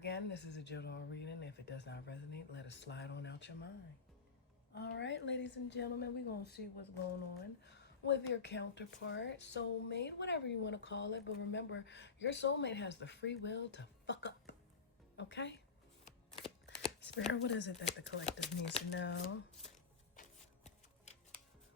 again, this is a general reading. If it does not resonate, let it slide on out your mind. All right, ladies and gentlemen, we're going to see what's going on with your counterpart, soulmate, whatever you want to call it. But remember, your soulmate has the free will to fuck up. Okay? Spirit, what is it that the collective needs to know?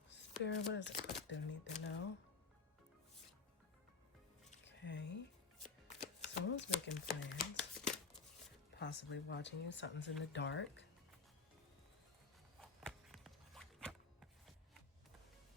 Spirit, what does the collective need to know? Okay. Someone's making plans. Possibly watching you. Something's in the dark.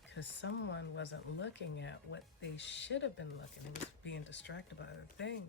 Because someone wasn't looking at what they should have been looking. They was being distracted by other things.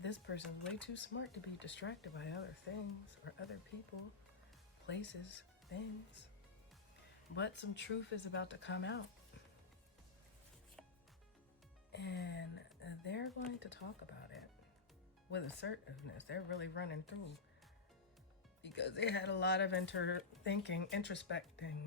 This person's way too smart to be distracted by other things or other people, places, things. But some truth is about to come out. And they're going to talk about it with assertiveness. They're really running through because they had a lot of introspecting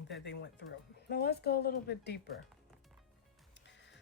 that they went through. Now let's go a little bit deeper.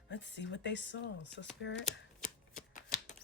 Let's see what they saw. So Spirit,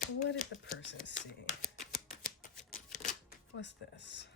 what did the person see? What's this?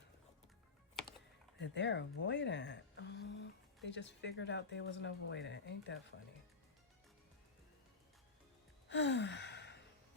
That they're avoidant. Oh, they just figured out they was an avoidant. Ain't that funny?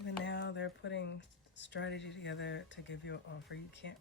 But now they're putting strategy together to give you an offer you can't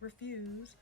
refuse.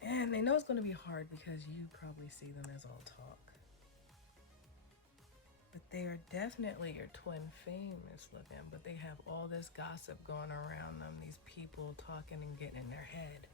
And they know it's going to be hard because you probably see them as all talk. But they are definitely your twin famous looking, but they have all this gossip going around them, these people talking and getting in their head.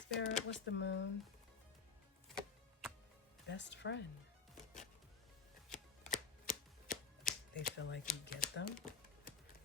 Spirit, what's the moon? Best friend. They feel like you get them,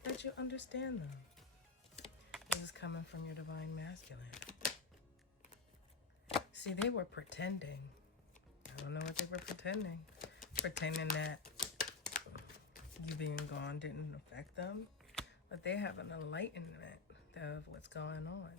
that you understand them. This is coming from your divine masculine. See, they were pretending. I don't know what they were pretending. Pretending that you being gone didn't affect them. But they have an enlightenment of what's going on.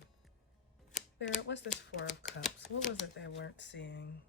Spirit, what's this Four of Cups? What was it they weren't seeing?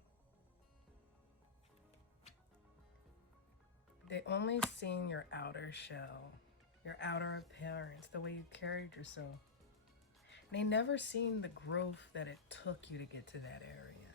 They only seen your outer shell, your outer appearance, the way you carried yourself. They never seen the growth that it took you to get to that area.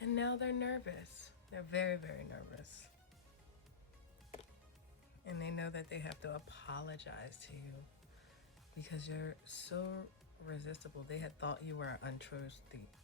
And now they're nervous. They're very, very nervous. And they know that they have to apologize to you because you're so resistible. They had thought you were an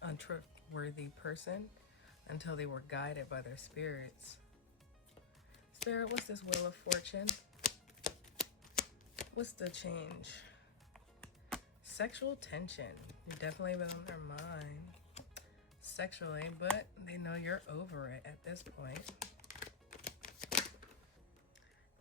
untrustworthy person until they were guided by their spirits. Spirit, what's this Wheel of Fortune? What's the change? Sexual tension. You've definitely been on their mind sexually, but they know you're over it at this point.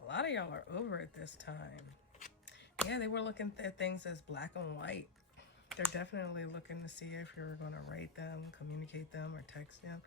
A lot of y'all are over it this time. Yeah, they were looking at things as black and white. They're definitely looking to see if you're going to write them, communicate them, or text them.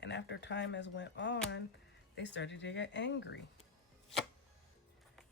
And after time has went on, they started to get angry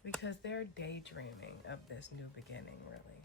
because they're daydreaming of this new beginning, really.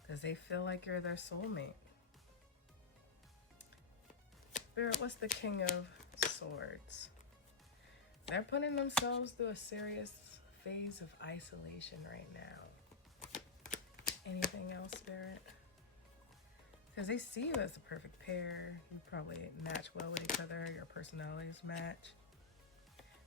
Because they feel like you're their soulmate. Spirit, what's the King of Swords? They're putting themselves through a serious phase of isolation right now. Anything else, Spirit? Because they see you as the perfect pair. You probably match well with each other. Your personalities match.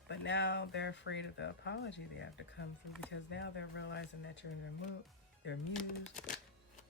But now they're afraid of the apology they have to come through because now they're realizing that you're in their muse.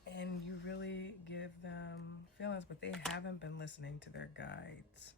And you really give them feelings, but they haven't been listening to their guides.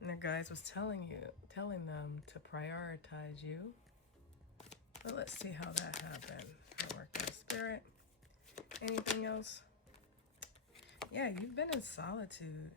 And their guides was telling them to prioritize you. But let's see how that happened. How it worked out. Spirit, anything else? Yeah, you've been in solitude.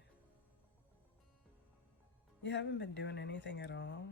You haven't been doing anything at all.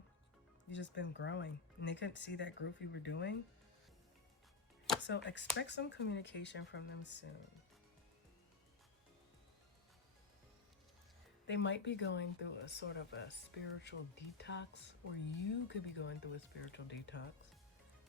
You've just been growing. And they couldn't see that growth you were doing. So expect some communication from them soon. They might be going through a sort of a spiritual detox, or you could be going through a spiritual detox.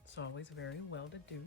It's always very well to do.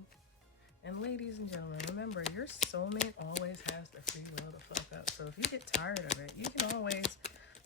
And ladies and gentlemen, remember, your soulmate always has the free will to fuck up. So if you get tired of it, you can always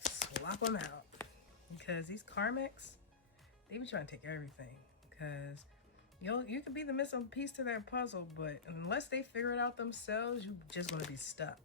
swap them out. Because these karmics, They be trying to take everything, because you could be the missing piece to their puzzle, but unless they figure it out themselves, you're just going to be stuck.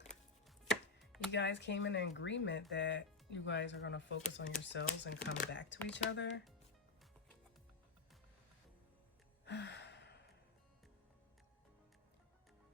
You guys came in an agreement that you guys are going to focus on yourselves and come back to each other.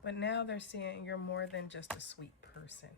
But now they're seeing you're more than just a sweet person.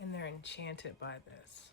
And they're enchanted by this.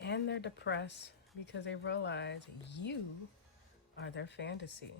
And they're depressed because they realize you are their fantasy.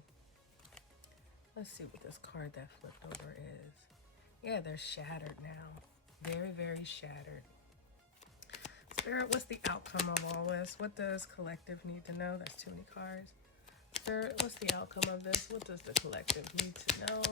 Let's see what this card that flipped over is. Yeah, they're shattered now. Very, very shattered. Spirit, what's the outcome of all this? What does collective need to know? That's too many cards. Spirit, what's the outcome of this? What does the collective need to know?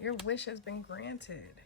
Your wish has been granted.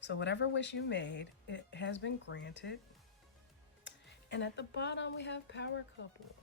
So whatever wish you made, it has been granted. And at the bottom, we have power couple.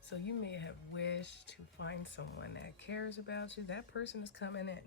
So you may have wished to find someone that cares about you. That person is coming in.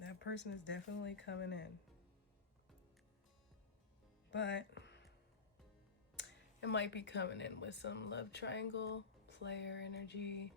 That person is definitely coming in. But it might be coming in with some love triangle, player energy,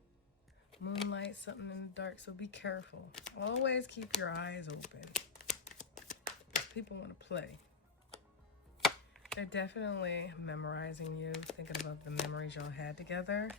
moonlight, something in the dark. So be careful. Always keep your eyes open. People want to play. They're definitely memorizing you, thinking about the memories y'all had together.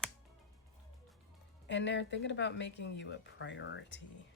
And they're thinking about making you a priority.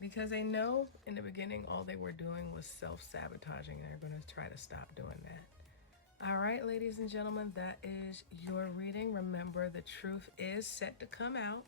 Because they know in the beginning all they were doing was self-sabotaging, and they're going to try to stop doing that. All right, ladies and gentlemen, that is your reading. Remember, the truth is set to come out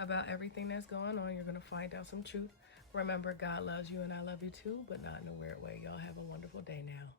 about everything that's going on. You're going to find out some truth. Remember, God loves you and I love you too, but not in a weird way. Y'all have a wonderful day now.